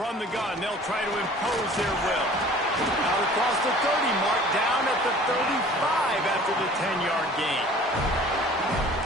from the gun. They'll try to impose their will. Out across the 30 mark, down at the 35 after the 10-yard gain.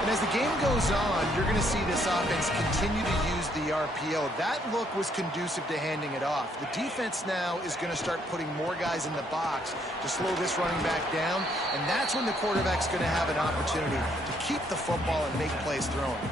And as the game goes on, you're going to see this offense continue to use the RPO. That look was conducive to handing it off. The defense now is going to start putting more guys in the box to slow this running back down, and that's when the quarterback's going to have an opportunity to keep the football and make plays throwing.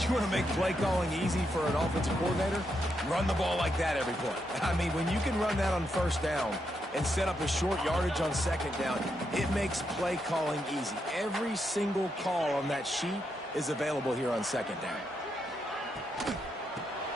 You want to make play calling easy for an offensive coordinator? Run the ball like that every play. I mean, when you can run that on first down and set up a short yardage on second down, it makes play calling easy. Every single call on that sheet is available here on second down.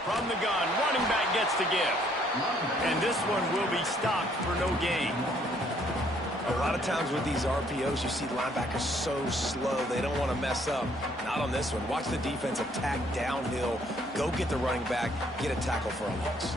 From the gun, running back gets to give. And this one will be stopped for no gain. A lot of times with these RPOs, you see linebackers so slow, they don't want to mess up. Not on this one. Watch the defense attack downhill, go get the running back, get a tackle for a loss.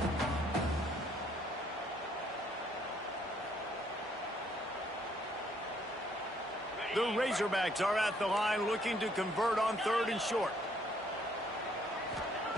The Razorbacks are at the line looking to convert on 3rd and short.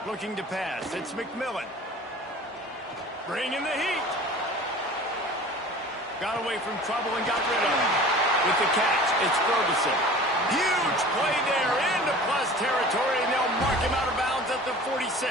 Looking to pass. It's McMillan. Bringing the heat. Got away from trouble and got rid of it. With the catch, it's Ferguson. Huge play there into plus territory, and they'll mark him out of bounds at the 46.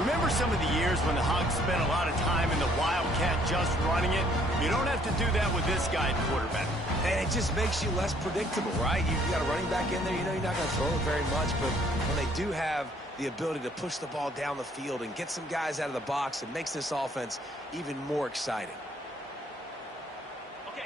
Remember some of the years when the Hogs spent a lot of time in the Wildcat just running it? You don't have to do that with this guy at quarterback. And it just makes you less predictable, right? You got a running back in there, you know you're not going to throw it very much, but when they do have the ability to push the ball down the field and get some guys out of the box, it makes this offense even more exciting.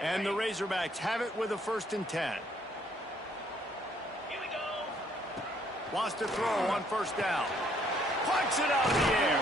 And the Razorbacks have it with a 1st and 10. Here we go. Wants to throw on 1st down. Punts it out of the air.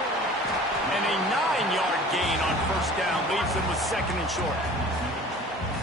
And a 9-yard gain on 1st down leaves them with 2nd and short.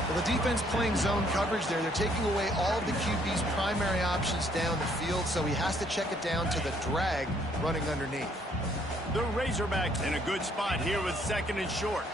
Well, the defense playing zone coverage there. They're taking away all of the QB's primary options down the field, so he has to check it down to the drag running underneath. The Razorbacks in a good spot here with 2nd and short.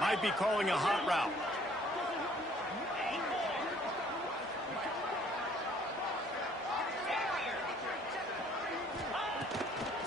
Might be calling a hot route.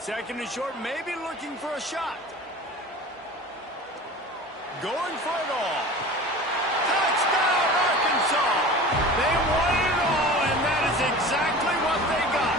Second and short, maybe looking for a shot. Going for it all. Touchdown, Arkansas! They won it all, and that is exactly what they got.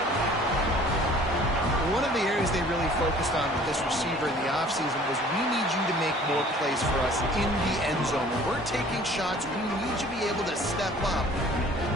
One of the areas they really focused on with this receiver in the offseason was, we need you to make more plays for us in the end zone. When we're taking shots, we need you to be able to step up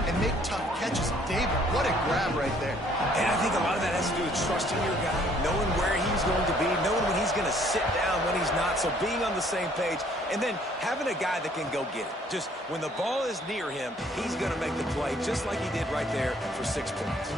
and make tough catches. David, what a grab right there. And I think a lot of that has to do with trusting your guy, knowing where he's going to be, knowing when he's going to sit down, when he's not, so being on the same page, and then having a guy that can go get it. Just when the ball is near him, he's going to make the play, just like he did right there for 6 points.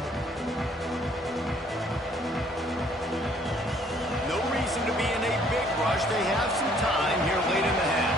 No reason to be in a big rush. They have some time here late in the half.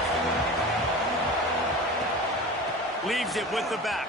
Leaves it with the back.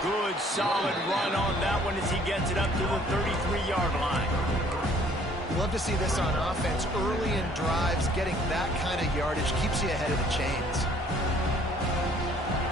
Good, solid run on that one as he gets it up to the 33-yard line. Love to see this on offense. Early in drives, getting that kind of yardage keeps you ahead of the chains.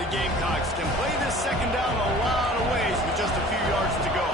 The Gamecocks can play this 2nd down a lot of ways with just a few yards to go.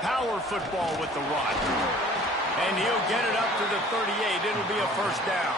Power football with the run. And he'll get it up to the 38. It'll be a 1st down.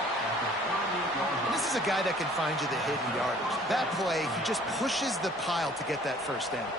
And this is a guy that can find you the hidden yardage. That play, he just pushes the pile to get that 1st down.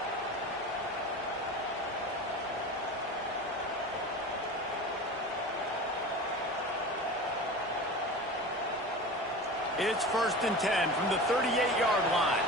It's 1st and 10 from the 38-yard line.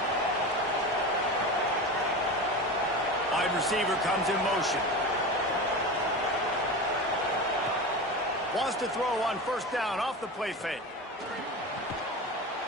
Wide receiver comes in motion. Wants to throw on 1st down off the play fake.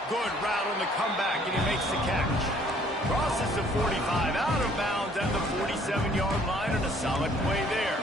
Good route on the comeback, and he makes the catch. Crosses the 45, out of bounds at the 47-yard line, and a solid play there.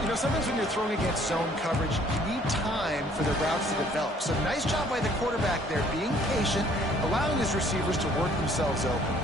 You know, sometimes when you're throwing against zone coverage, you need time for the routes to develop. So nice job by the quarterback there, being patient, allowing his receivers to work themselves open.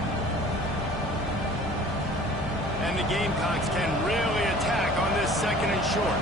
And the Gamecocks can really attack on this 2nd and short.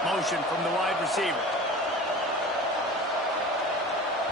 Motion from the wide receiver.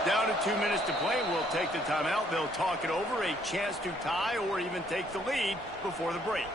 Down to 2 minutes to play. We'll take the timeout. They'll talk it over. A chance to tie or even take the lead before the break.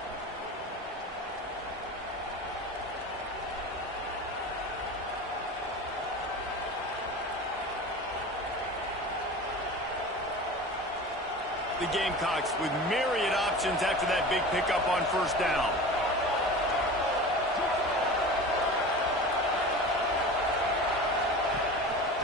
The Gamecocks with myriad options after that big pickup on first down.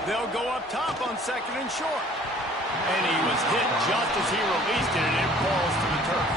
They'll go up top on second and short. And he was hit just as he released it, and it falls to the turf.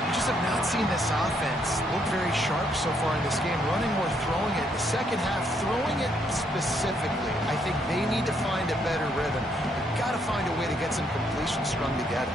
You just have not seen this offense look very sharp so far in this game, running or throwing it. The second half, throwing it specifically, I think they need to find a better rhythm. You've got to find a way to get some completions strung together.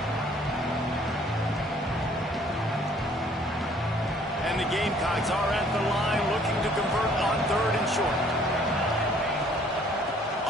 And the Gamecocks are at the line looking to convert on third and short.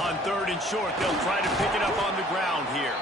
On third and short, they'll try to pick it up on the ground here.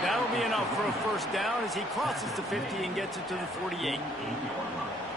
That'll be enough for a first down as he crosses the 50 and gets it to the 48.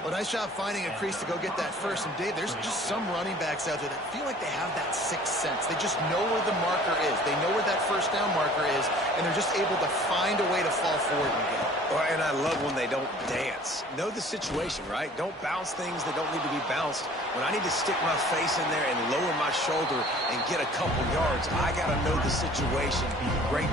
Well, nice job finding a crease to go get that first. And, Dave, there's just some running backs out there that feel like they have that sixth sense. They just know where the marker is. They know where that first down marker is, and they're just able to find a way to fall forward and get it. And I love when they don't dance. Know the situation, right? Don't bounce things that don't need to be bounced. When I need to stick my face in there and lower my shoulder and get a couple yards, I got to know the situation. Great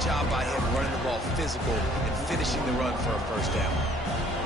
job by him running the ball physical and finishing the run for a first down.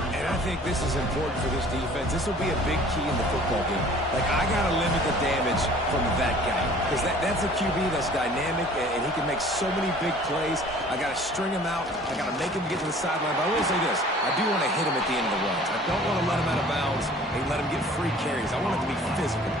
And I think this is important for this defense. This will be a big key in the football game. Like, I got to limit the damage from that guy. Because that's a QB that's dynamic, and he can make so many big plays. I got to string him out. I got to make him get to the sideline. But I will say this. I do want to hit him at the end of the runs. I don't want to let him out of bounds and let him get free carries. I want it to be physical.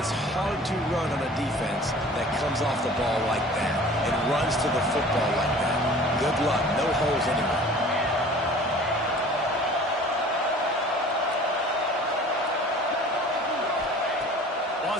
It's hard to run on a defense that comes off the ball like that and runs to the football like that. Good luck. No holes anywhere.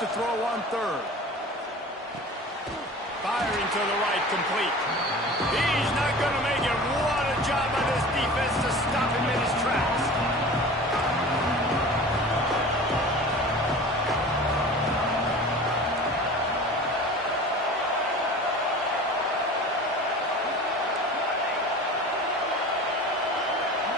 To throw on third. Firing to the right, complete. He's not going to make it. What a job by this defense to stop him in his tracks.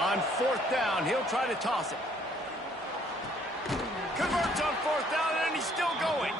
On fourth down, he'll try to toss it. Converts on fourth down, and he's still going.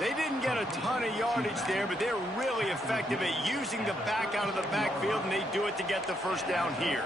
They didn't get a ton of yardage there, but they're really effective at using the back out of the backfield, and they do it to get the first down here.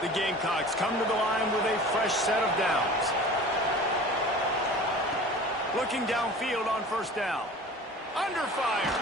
The Gamecocks come to the line with a fresh set of downs. Looking downfield on first down. Under fire.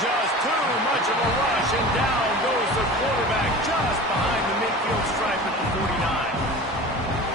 Just too much of a rush, and down goes the quarterback just behind the midfield stripe at the 49.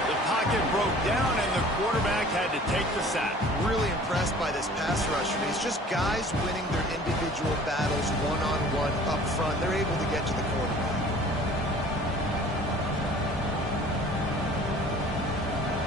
The pocket broke down, and the quarterback had to take the sack. Really impressed by this pass rush. It's just guys winning their individual battles one-on-one up front. They're able to get to the quarterback.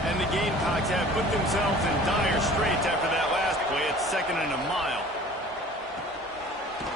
And the Gamecocks have put themselves in dire straits after that last play. It's second and a mile.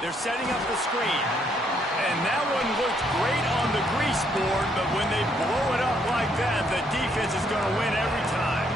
They're setting up the screen. And that one looked great on the grease board, but when they blow it up like that, the defense is going to win every time.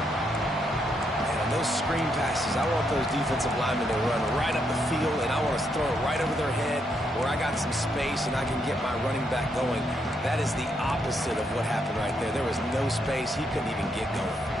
And on those screen passes, I want those defensive linemen to run right up the field, and I want to throw it right over their head where I got some space and I can get my running back going. That is the opposite of what happened right there. There was no space. He couldn't even get going.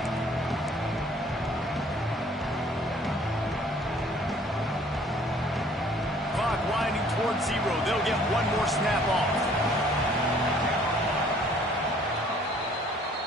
Winding towards zero. They'll get one more snap off.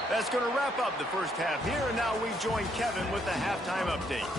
That's going to wrap up the first half here, and now we join Kevin with the halftime update.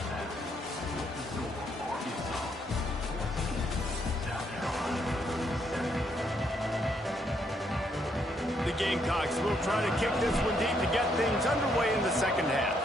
The Gamecocks will try to kick this one deep to get things underway in the second half.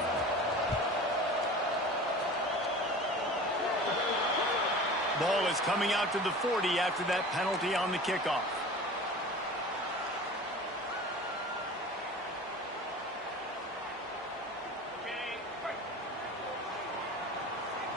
Ball is coming out to the 40 after that penalty on the kickoff.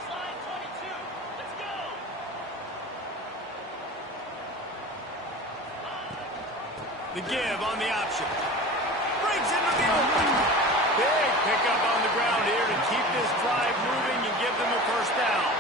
Slide 22. Let's go. The give on the option. Breaks into the open. pickup on the ground here to keep this drive moving and give them a first down.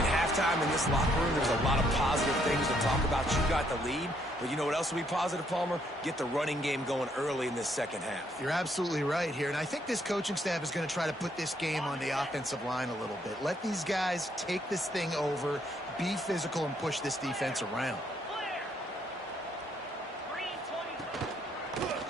In halftime in this locker room, there's a lot of positive things to talk about. You got the lead, but you know what else will be positive, Palmer? Get the running game going early in this second half. You're absolutely right here, and I think this coaching staff is going to try to put this game on the offensive line a little bit. Let these guys take this thing over, be physical, and push this defense around.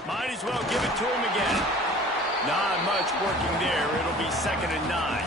Might as well give it to him again. Not much working there. It'll be 2nd and 9.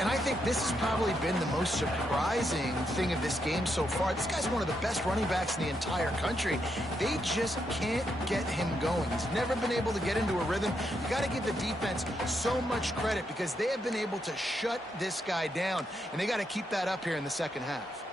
And I think this has probably been the most surprising thing of this game so far. This guy's one of the best running backs in the entire country. They just can't get him going. He's never been able to get into a rhythm. You got to give the defense so much credit because they have been able to shut this guy down, and they got to keep that up here in the second half.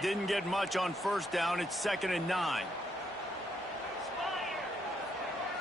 Didn't get much on first down. It's 2nd and 9.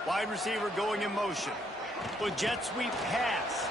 Wide receiver going in motion. The jet sweep pass.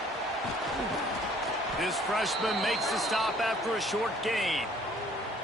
This freshman makes the stop after a short gain.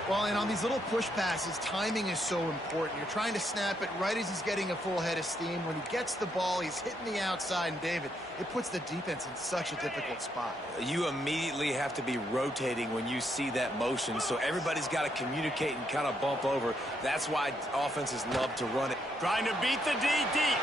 Well, and on these little push passes, timing is so important. You're trying to snap it right as he's getting a full head of steam. When he gets the ball, he's hitting the outside, and David, it puts the defense in such a difficult spot. You immediately have to be rotating when you see that motion, so everybody's got to communicate and kind of bump over. That's why offenses love to run it. Trying to beat the D deep.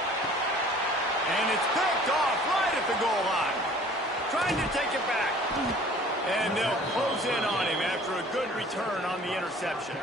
And it's picked off right at the goal line. Trying to take it back. And they'll close in on him after a good return on the interception.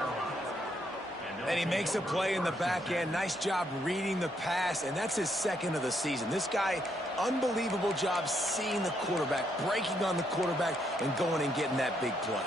And he makes a play in the back end. Nice job reading the pass, and that's his 2nd of the season. This guy, unbelievable job seeing the quarterback, breaking on the quarterback, and going and getting that big play.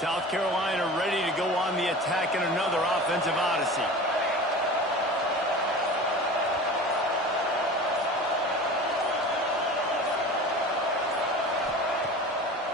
South Carolina ready to go on the attack in another offensive odyssey.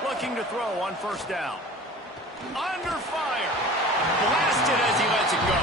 Looking to throw on first down. Under fire. Blasted as he lets it go.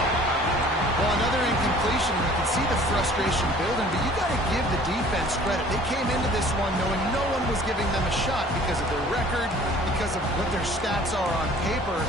Well, another incompletion. You can see the frustration building, but you got to give the defense credit. They came into this one knowing no one was giving them a shot because of their record, because of what their stats are on paper,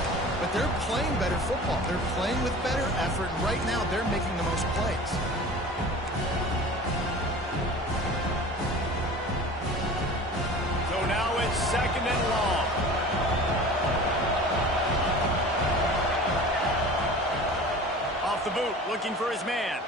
but they're playing better football. They're playing with better effort, and right now they're making the most plays. So now it's 2nd and long. Off the boot, looking for his man.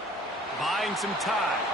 Buying some time.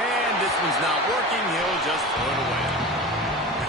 And this one's not working. He'll just throw it away.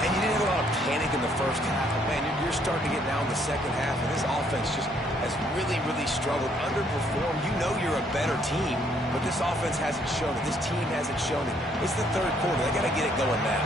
And you didn't have a lot of panic in the first half, but man, you're starting to get down in the second half, and this offense just has really, really struggled, underperformed. You know you're a better team, but this offense hasn't shown it. This team hasn't shown it. It's the 3rd quarter. They got to get it going now.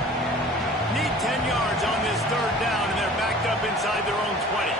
Need 10 yards on this 3rd down, and they're backed up inside their own 20.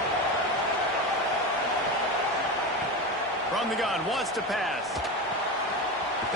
From the gun, wants to pass.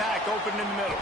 Back open in the middle.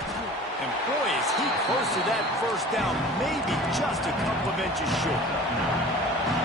And boy, is he close to that first down, maybe just a couple of inches short.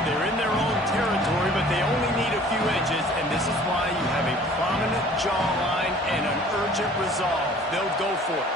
They're in their own territory, but they only need a few inches, and this is why you have a prominent jawline and an urgent resolve. They'll go for it.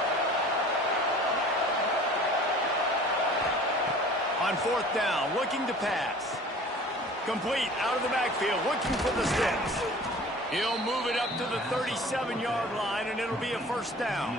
On 4th down, looking to pass. Complete, out of the backfield, looking for the sticks. He'll move it up to the 37-yard line, and it'll be a first down.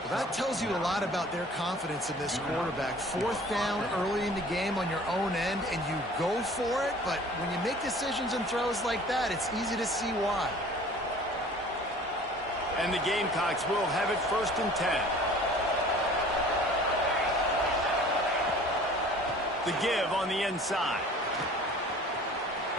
Well, that tells you a lot about their confidence in this quarterback. 4th down early in the game on your own end, and you go for it, but when you make decisions and throws like that, it's easy to see why. And the Gamecocks will have it 1st and 10. The give on the inside.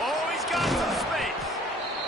Oh, he's got some space.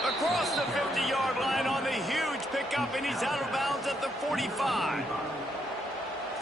Across the 50-yard line on the huge pickup, and he's out of bounds at the 45.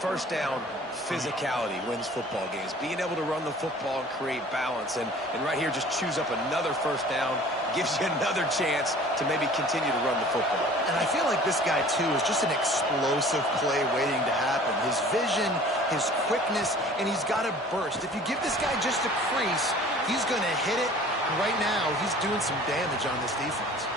First down, physicality wins football games. Being able to run the football and create balance. And right here, just choose up another first down, gives you another chance to maybe continue to run the football. And I feel like this guy, too, is just an explosive play waiting to happen. His vision, his quickness, and he's got a burst. If you give this guy just a crease, he's going to hit it. Right now, he's doing some damage on this defense.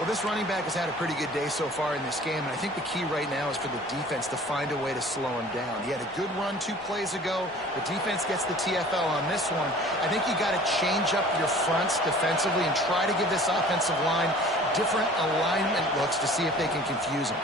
Well, this running back has had a pretty good day so far in this game, and I think the key right now is for the defense to find a way to slow him down. He had a good run 2 plays ago. The defense gets the TFL on this one. I think you got to change up your fronts defensively and try to give this offensive line different alignment looks to see if they can confuse him.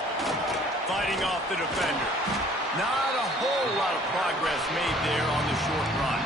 Fighting off the defender. Not a whole lot of progress made there on the short run.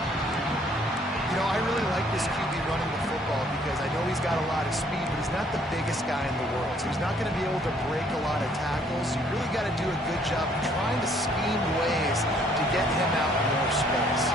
You know, I really like this QB running the football because I know he's got a lot of speed, but he's not the biggest guy in the world. So he's not going to be able to break a lot of tackles. You really got to do a good job of trying to scheme ways to get him out in more space.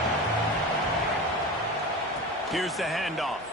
Here's the handoff.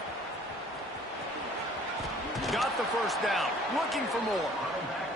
Got the first down. Looking for more.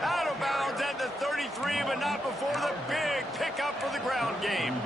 Out of bounds at the 33, but not before the big pickup for the ground game.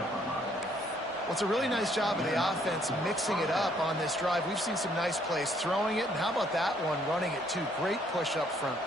Well, it's a really nice job of the offense mixing it up on this drive. We've seen some nice plays throwing it, and how about that one running it too? Great push up front.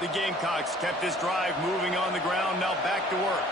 The Gamecocks kept this drive moving on the ground, now back to work.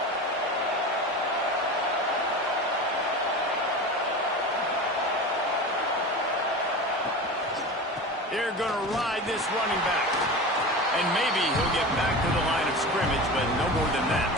They're going to ride this running back. And maybe he'll get back to the line of scrimmage, but no more than that.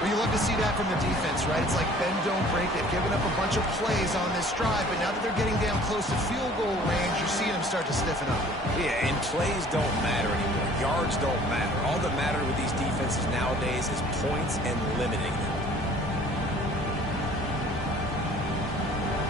Well, you love to see that from the defense, right? It's like bend, don't break. They've given up a bunch of plays on this drive, but now that they're getting down close to field goal range, you're seeing them start to stiffen up. Yeah, and plays don't matter anymore. Yards don't matter. All that matter with these defenses nowadays is points and limiting them.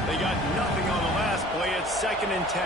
They got nothing on the last play. It's 2nd and 10.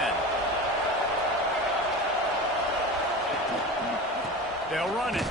They'll run it.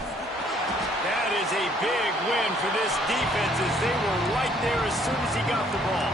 That is a big win for this defense as they were right there as soon as he got the ball.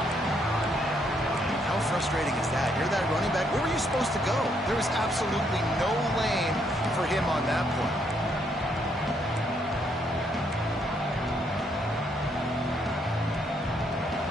How frustrating is that? You're that running back. Where were you supposed to go? There was absolutely no lane for him on that point.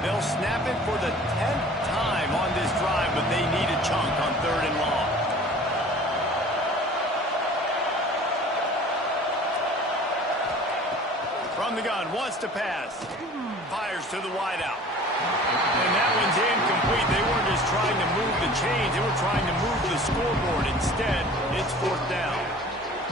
They'll snap it for the 10th time on this drive, but they need a chunk on 3rd and long. From the gun, wants to pass. Fires to the wideout. And that one's incomplete. They weren't just trying to move the chains. They were trying to move the scoreboard. Instead, it's 4th down.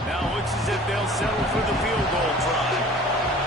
Now it looks as if they'll settle for the field goal try.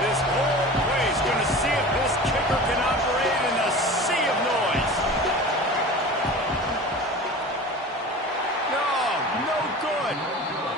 This whole place going to see if this kicker can operate in a sea of noise. No good.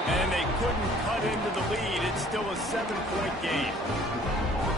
And they couldn't cut into the lead. It's still a 7-point game.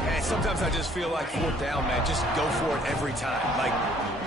And sometimes I just feel like 4th down, man. Just go for it every time. Like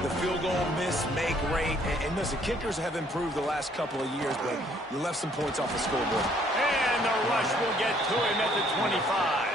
the field goal miss, make rate. And listen, kickers have improved the last couple of years, but you left some points off the scoreboard. And the rush will get to him at the 25.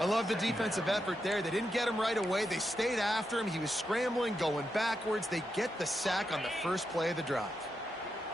I love the defensive effort there. They didn't get him right away. They stayed after him. He was scrambling, going backwards. They get the sack on the first play of the drive.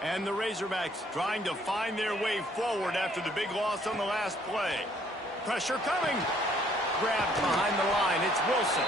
And the Razorbacks trying to find their way forward after the big loss on the last play. Pressure coming. Grabbed behind the line. It's Wilson.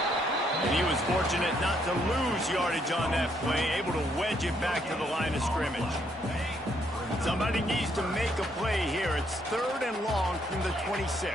And he was fortunate not to lose yardage on that play, able to wedge it back to the line of scrimmage. Somebody needs to make a play here. It's 3rd and long from the 26.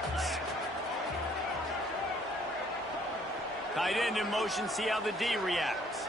Tight end in motion, see how the D reacts.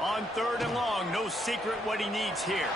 On 3rd and long, no secret what he needs here.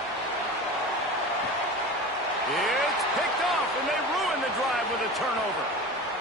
It's picked off, and they ruin the drive with a turnover.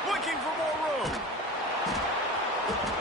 Looking for more room.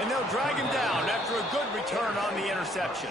And they'll drag him down after a good return on the interception.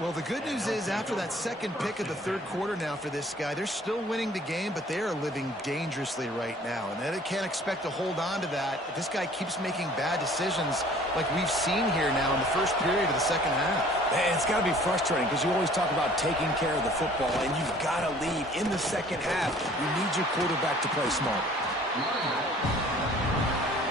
Well, the good news is after that second pick of the 3rd quarter now for this guy, they're still winning the game, but they are living dangerously right now. And they can't expect to hold on to that if this guy keeps making bad decisions like we've seen here now in the first period of the second half. Man, it's got to be frustrating because you always talk about taking care of the football, and you've got to lead in the second half. You need your quarterback to play smart.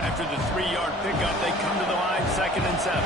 After the 3-yard pickup, they come to the line, 2nd and 7.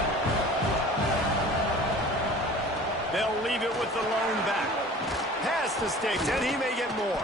They'll leave it with the lone back. Pass the sticks, and he may get more.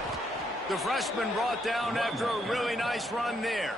The freshman brought down after a really nice run there.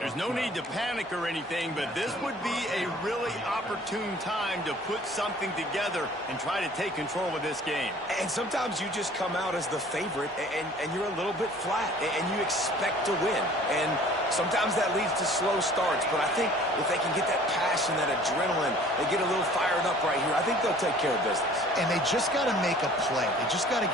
There's no need to panic or anything, but this would be a really opportune time to put something together and try to take control of this game. And sometimes you just come out as the favorite, and you're a little bit flat, and you expect to win. And sometimes that leads to slow starts, but I think if they can get that passion, that adrenaline, they get a little fired up right here, I think they'll take care of business. And they just got to make a play. They just got to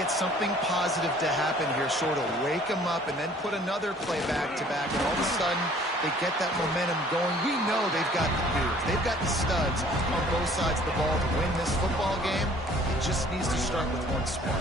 get something positive to happen here, sort of wake them up, and then put another play back-to-back, and all of a sudden they get that momentum going. We know they've got the dudes. They've got the studs on both sides of the ball to win this football game. It just needs to start with one spark.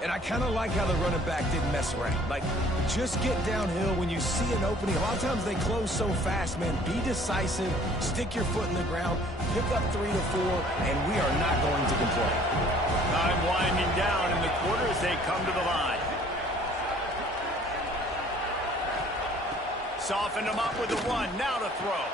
And I kind of like how the running back didn't mess around. Like, just get downhill when you see an opening. A lot of times they close so fast, man. Be decisive, stick your foot in the ground, pick up 3 to 4, and we are not going to complain. Time winding down in the quarter as they come to the line. Softened them up with the run. Now to throw.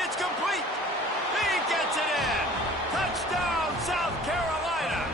It's complete. He gets it in. Touchdown, South Carolina.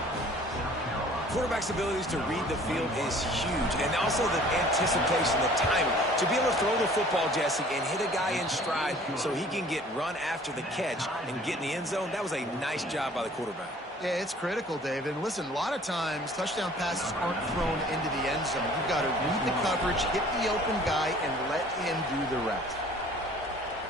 Quarterback's abilities to read the field is huge, and also the anticipation, the timing. To be able to throw the football, Jesse, and hit a guy in stride so he can get run after the catch and get in the end zone, that was a nice job by the quarterback. Yeah, it's critical, David. And listen, a lot of times touchdown passes aren't thrown into the end zone. You've got to read the coverage, hit the open guy, and let him do the rest.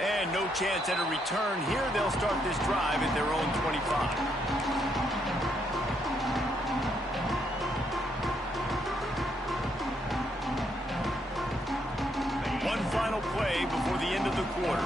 And no chance at a return here. They'll start this drive at their own 25. Final play before the end of the quarter.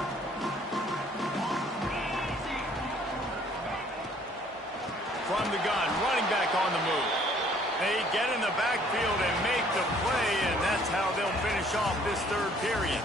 From the gun, running back on the move. They get in the backfield and make the play, and that's how they'll finish off this third period.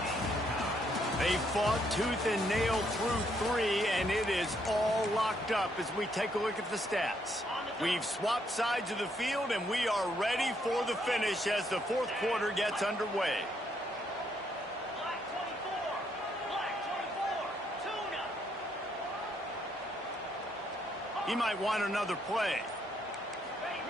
They fought tooth and nail through 3, and it is all locked up as we take a look at the stats. We've swapped sides of the field, and we are ready for the finish as the fourth quarter gets underway. He might want another play.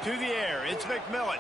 To the air, it's McMillan.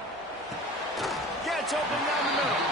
Gets open down the middle.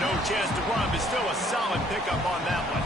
No chance to run, but still a solid pickup on that one.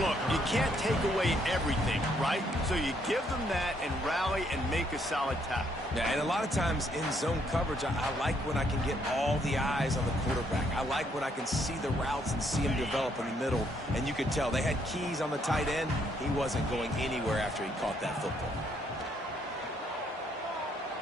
Look, you can't take away everything, right? So you give them that and rally and make a solid tackle. Yeah, and a lot of times in zone coverage, I like when I can get all the eyes on the quarterback. I like when I can see the routes and see him develop in the middle. And you could tell they had keys on the tight end. He wasn't going anywhere after he caught that football.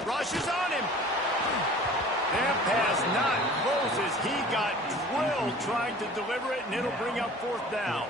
Rush is on him. That pass not close as he got drilled trying to deliver it, and it'll bring up fourth down.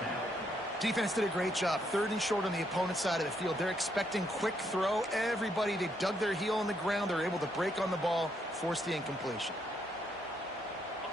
Defense did a great job. 3rd and short on the opponent's side of the field. They're expecting quick throw. Everybody, they dug their heel in the ground. They're able to break on the ball, force the incompletion.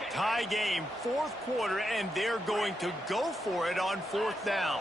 Tie game, fourth quarter, and they're going to go for it on 4th down.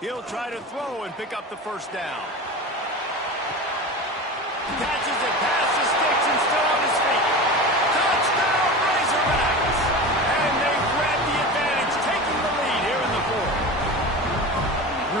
He'll try to throw and pick up the first down. Catches it past the sticks and still on his feet. Touchdown, Razorbacks! And they grab the advantage, taking the lead here in the fourth.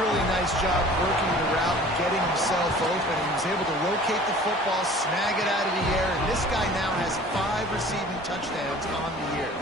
Really nice job working the route. getting himself open. He was able to locate the football, snag it out of the air, and this guy now has 5 receiving touchdowns on the year.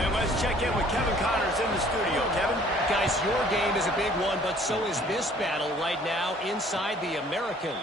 And let's check in with Kevin Connors in the studio. Kevin? Guys, your game is a big one, but so is this battle right now inside the American.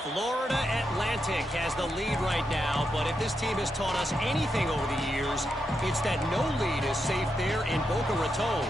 Florida Atlantic has the lead right now, but if this team has taught us anything over the years, it's that no lead is safe there in Boca Raton.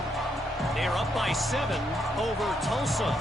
They're up by 7 over Tulsa.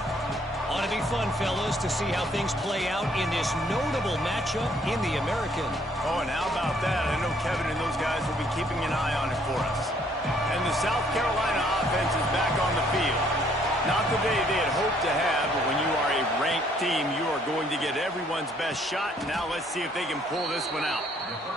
Ought to be fun, fellas, to see how things play out in this notable matchup in the American. Oh, and how about that? I know Kevin and those guys will be keeping an eye on it for us. And the South Carolina offense is back on the field. Not the day they had hoped to have, but when you are a ranked team, you are going to get everyone's best shot. And now let's see if they can pull this one out.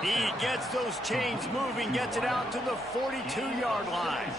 He gets those chains moving, gets it out to the 42-yard line.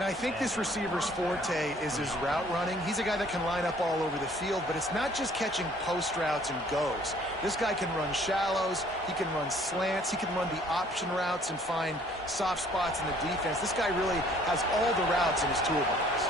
Now, I think this receiver's forte is his route running. He's a guy that can line up all over the field, but it's not just catching post routes and goes. This guy can run shallows, he can run slants, he can run the option routes and find soft spots in the defense. This guy really has all the routes in his toolbox.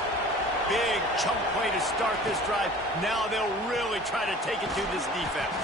Big chunk play to start this drive. Now they'll really try to take it to this defense.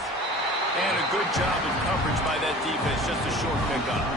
And a good job of coverage by that defense, just a short pickup.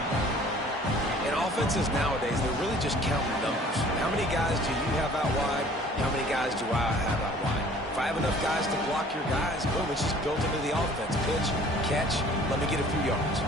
In offenses nowadays, they're really just counting numbers. How many guys do you have out wide? How many guys do I have out wide? If I have enough guys to block your guys, boom, it's just built into the offense. Pitch, catch, let me get a few yards.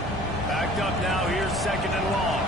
Backed up now, here's 2nd and long.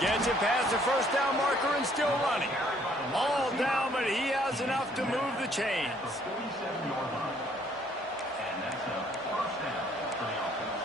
Gets it past the first down marker and still running. All down, but he has enough to move the chains. And that's a first down for the offense.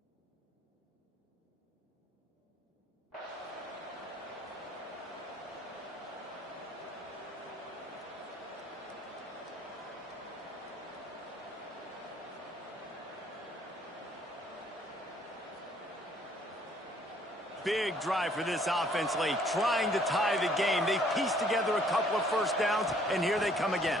Big drive for this offense late, trying to tie the game. They've pieced together a couple of first downs, and here they come again.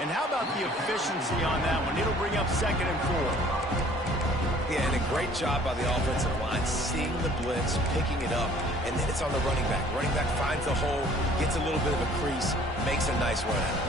And how about the efficiency on that one? It'll bring up 2nd and 4. Yeah, and a great job by the offensive line, seeing the blitz, picking it up, and then it's on the running back. Running back finds the hole, gets a little bit of a crease, makes a nice run at it.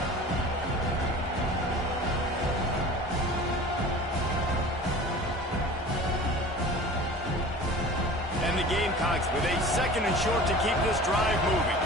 And the Gamecocks with a 2nd and short to keep this drive moving.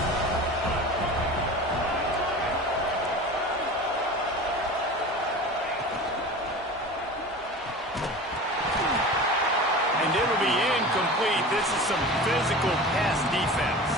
And it'll be incomplete. This is some physical pass defense.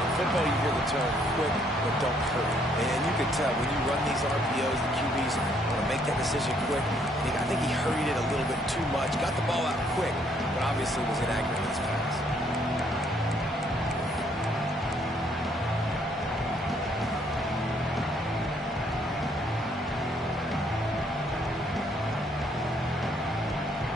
In football, you hear the term quick, but don't hurt. And you can tell when you run these RPOs, the QBs want to make that decision quick. I think he hurried it a little bit too much. Got the ball out quick, but obviously was inaccurate in his pass.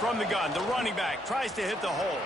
From the gun, the running back tries to hit the hole.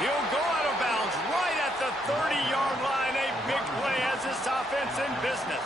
He'll go out of bounds right at the 30-yard line. A big play has this offense in business.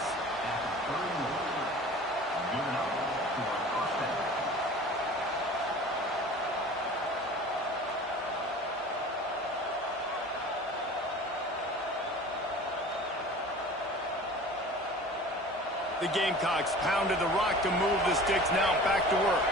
The Gamecocks pounded the rock to move the sticks. Now back to work.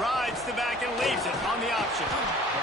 Rides the back and leaves it on the option.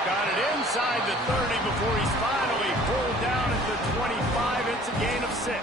Got it inside the 30 before he's finally pulled down at the 25. It's a gain of 6.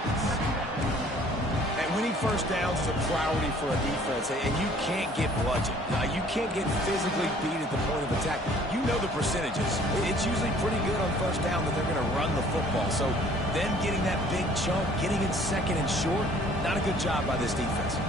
And winning first downs is a priority for a defense, and you can't get bludgeoned. You can't get physically beat at the point of attack. You know the percentages. It's usually pretty good on first down that they're going to run the football. So them getting that big chunk, getting it second and short, not a good job by this defense.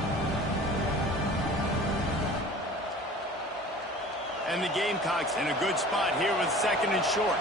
And the Gamecocks in a good spot here with second and short.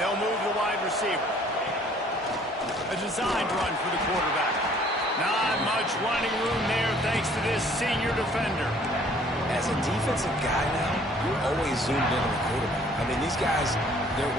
They'll move the wide receiver. A designed run for the quarterback. Not much running room there thanks to this senior defender. As a defensive guy now, you're always zoomed in on the quarterback. I mean, these guys,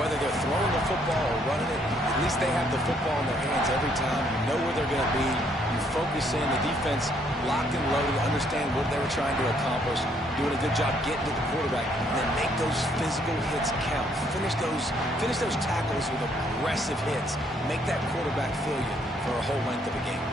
whether they're throwing the football or running it, at least they have the football in their hands every time. You know where they're going to be. You focus in. The defense locked and loaded, understand what they were trying to accomplish, doing a good job getting to the quarterback, and then make those physical hits count. Finish those tackles with aggressive hits. Make that quarterback feel you for a whole length of a game.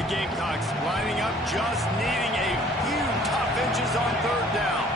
The Gamecocks lining up, just needing a few tough inches on third down.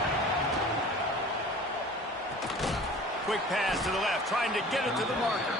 Quick pass to the left, trying to get it to the marker.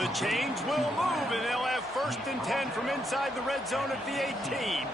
The change will move, and they'll have 1st and 10 from inside the red zone at the 18.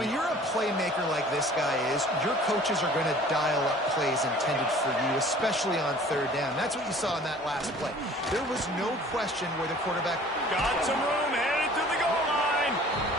When you're a playmaker like this guy is, your coaches are going to dial up plays intended for you, especially on third down. That's what you saw in that last play. There was no question where the quarterback got some room, headed to the goal line.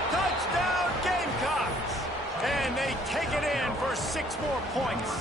Touchdown, Gamecocks! And they take it in for 6 more points.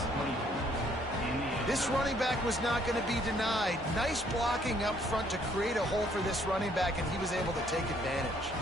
This running back was not going to be denied. Nice blocking up front to create a hole for this running back, and he was able to take advantage.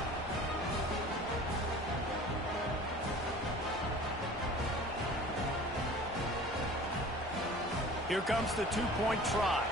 Here comes the 2-point try.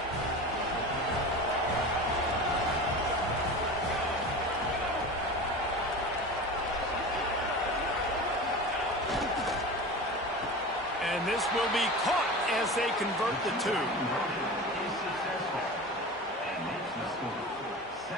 And this will be caught as they convert the 2.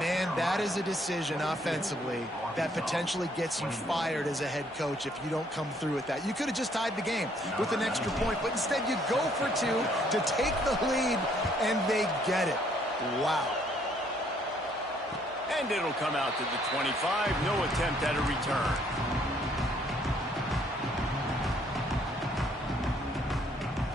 Man, that is a decision offensively that potentially gets you fired as a head coach if you don't come through with that. You could have just tied the game with an extra point, but instead you go for 2 to take the lead, and they get it. Wow. And it'll come out to the 25. No attempt at a return.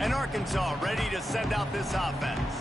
And Arkansas ready to send out this offense.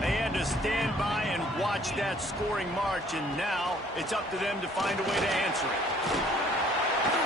They had to stand by and watch that scoring march, and now it's up to them to find a way to answer it.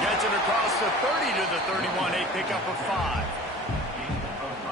Gets it across the 30 to the 31, a pickup of 5.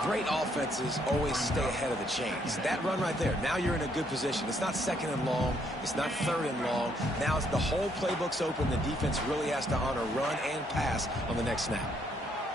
Great offenses always stay ahead of the chains. That run right there, now you're in a good position. It's not 2nd and long. It's not 3rd and long. Now it's the whole playbook's open. The defense really has to honor run and pass on the next snap.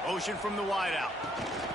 Motion from the wideout.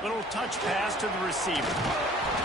Little touch pass to the receiver.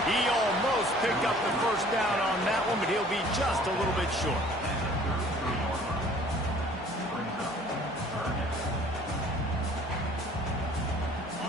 He almost picked up the 1st down on that one, but he'll be just a little bit short.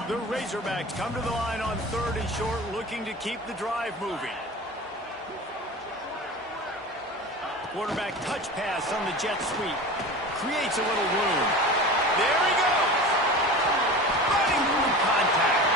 The Razorbacks come to the line on 3rd and short, looking to keep the drive moving. Quarterback touch pass on the jet sweep. Creates a little room. There he goes. Running through contact.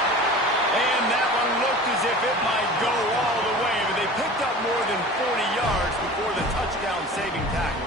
And that one looked as if it might go all the way, but they picked up more than 40 yards before the touchdown-saving tackle.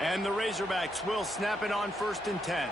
And the Razorbacks will snap it on 1st and 10.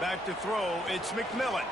Back to throw, it's McMillan.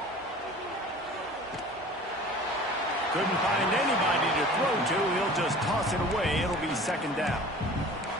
Couldn't find anybody to throw to. He'll just toss it away. It'll be 2nd down.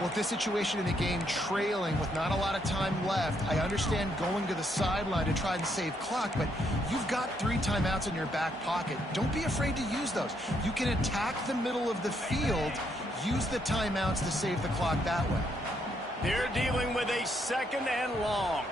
Well, this situation in the game, trailing with not a lot of time left, I understand going to the sideline to try and save clock, but you've got 3 timeouts in your back pocket. Don't be afraid to use those. You can attack the middle of the field, use the timeouts to save the clock that way. They're dealing with a 2nd and long.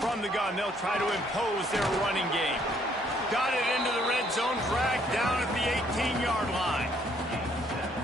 From the gun, they'll try to impose their running game. Got it into the red zone, dragged down at the 18-yard line.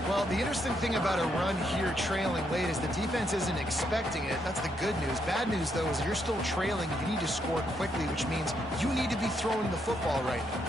Well, the interesting thing about a run here trailing late is the defense isn't expecting it. That's the good news. Bad news, though, is you're still trailing. You need to score quickly, which means you need to be throwing the football right now.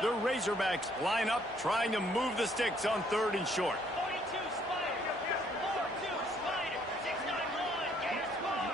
The Razorbacks line up, trying to move the sticks on 3rd and short. 42 Spider, 4-2 Spider, 6-9-1, Gators score.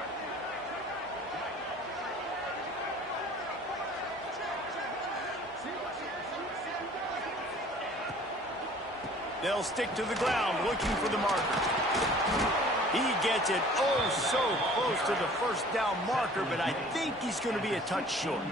They'll stick to the ground, looking for the marker. He gets it oh so close to the 1st down marker, but I think he's going to be a touch short.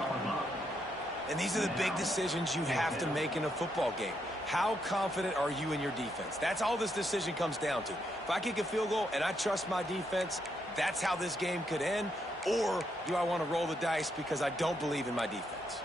And these are the big decisions you have to make in a football game. How confident are you in your defense? That's all this decision comes down to. If I kick a field goal and I trust my defense, that's how this game could end. Or do I want to roll the dice because I don't believe in my defense?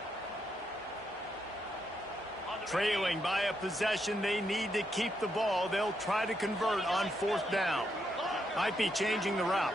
Trailing by a possession, they need to keep the ball. They'll try to convert on 4th down. Might be changing the route.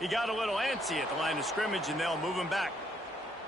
He got a little antsy at the line of scrimmage, and they'll move him back.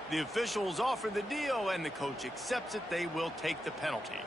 The officials offer the deal, and the coach accepts it. They will take the penalty.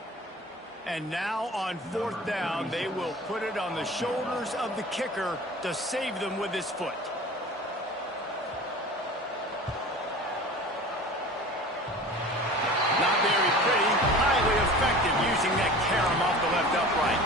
And now on 4th down, they will put it on the shoulders of the kicker to save them with his foot. Not very pretty, highly effective using that carom off the left upright.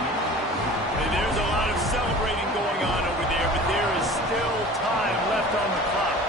And there's a lot of celebrating going on over there, but there is still time left on the clock.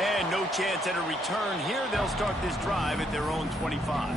And no chance at a return here. They'll start this drive at their own 25.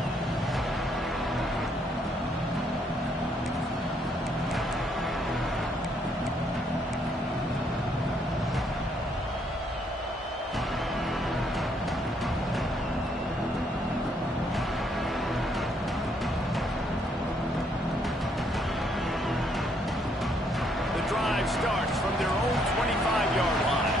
Starts from their own 25-yard line.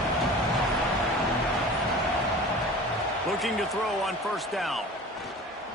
Looking to throw on 1st down.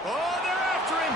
Oh, they're after him.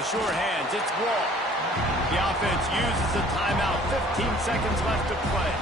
The sure hands, it's Wall. The offense uses a timeout. 15 seconds left to play.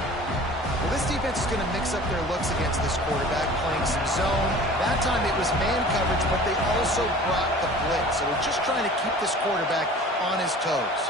Well, this defense is going to mix up their looks against this quarterback, playing some zone. That time it was man coverage, but they also brought the blitz. So they're just trying to keep this quarterback on his toes.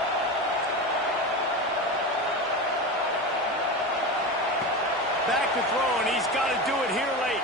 Back to throw, and he's got to do it here late.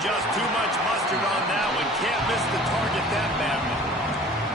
Just too much mustard on that one. Can't miss the target that badly.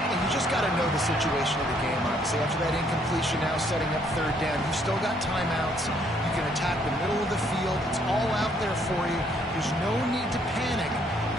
And you just got to know the situation of the game, obviously. After that incompletion, now setting up 3rd down. You still got timeouts. You can attack the middle of the field. It's all out there for you. There's no need to panic.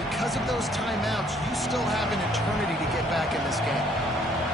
Because of those timeouts, you still have an eternity to get back in this game.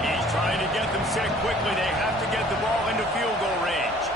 He's trying to get them set quickly. They have to get the ball into field goal range.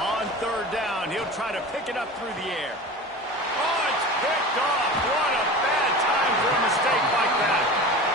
On 3rd down, he'll try to pick it up through the air. Oh, it's picked off. What a bad time for a mistake like that.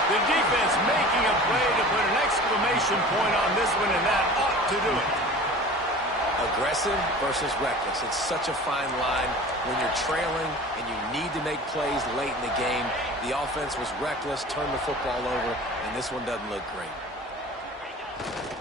The defense making a play to put an exclamation point on this one, and that ought to do it. Aggressive versus reckless. It's such a fine line when you're trailing and you need to make plays late in the game. The offense was reckless, turned the football over, and this one doesn't look great.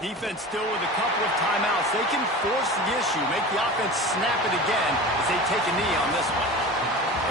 Defense still with a couple of timeouts. They can force the issue, make the offense snap it again as they take a knee on this one.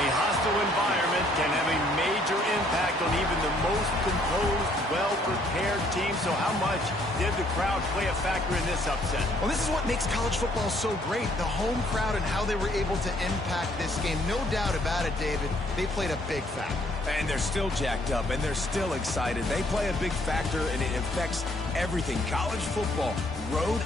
A hostile environment can have a major impact on even the most most composed, well-prepared team. So how much did the crowd play a factor in this upset? Well, this is what makes college football so great, the home crowd and how they were able to impact this game. No doubt about it, David, they played a big factor. And they're still jacked up, and they're still excited. They play a big factor, and it affects everything. College football, road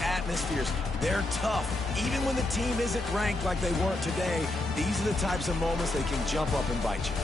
atmospheres, they're tough. Even when the team isn't ranked like they weren't today, these are the types of moments they can jump up and bite you.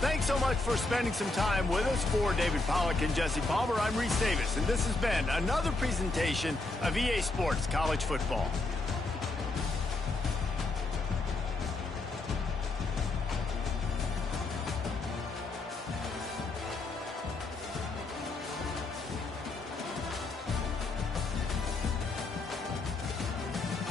Thanks so much for spending some time with us. For David Pollack and Jesse Palmer, I'm Reese Davis, and this has been another presentation of EA Sports College Football.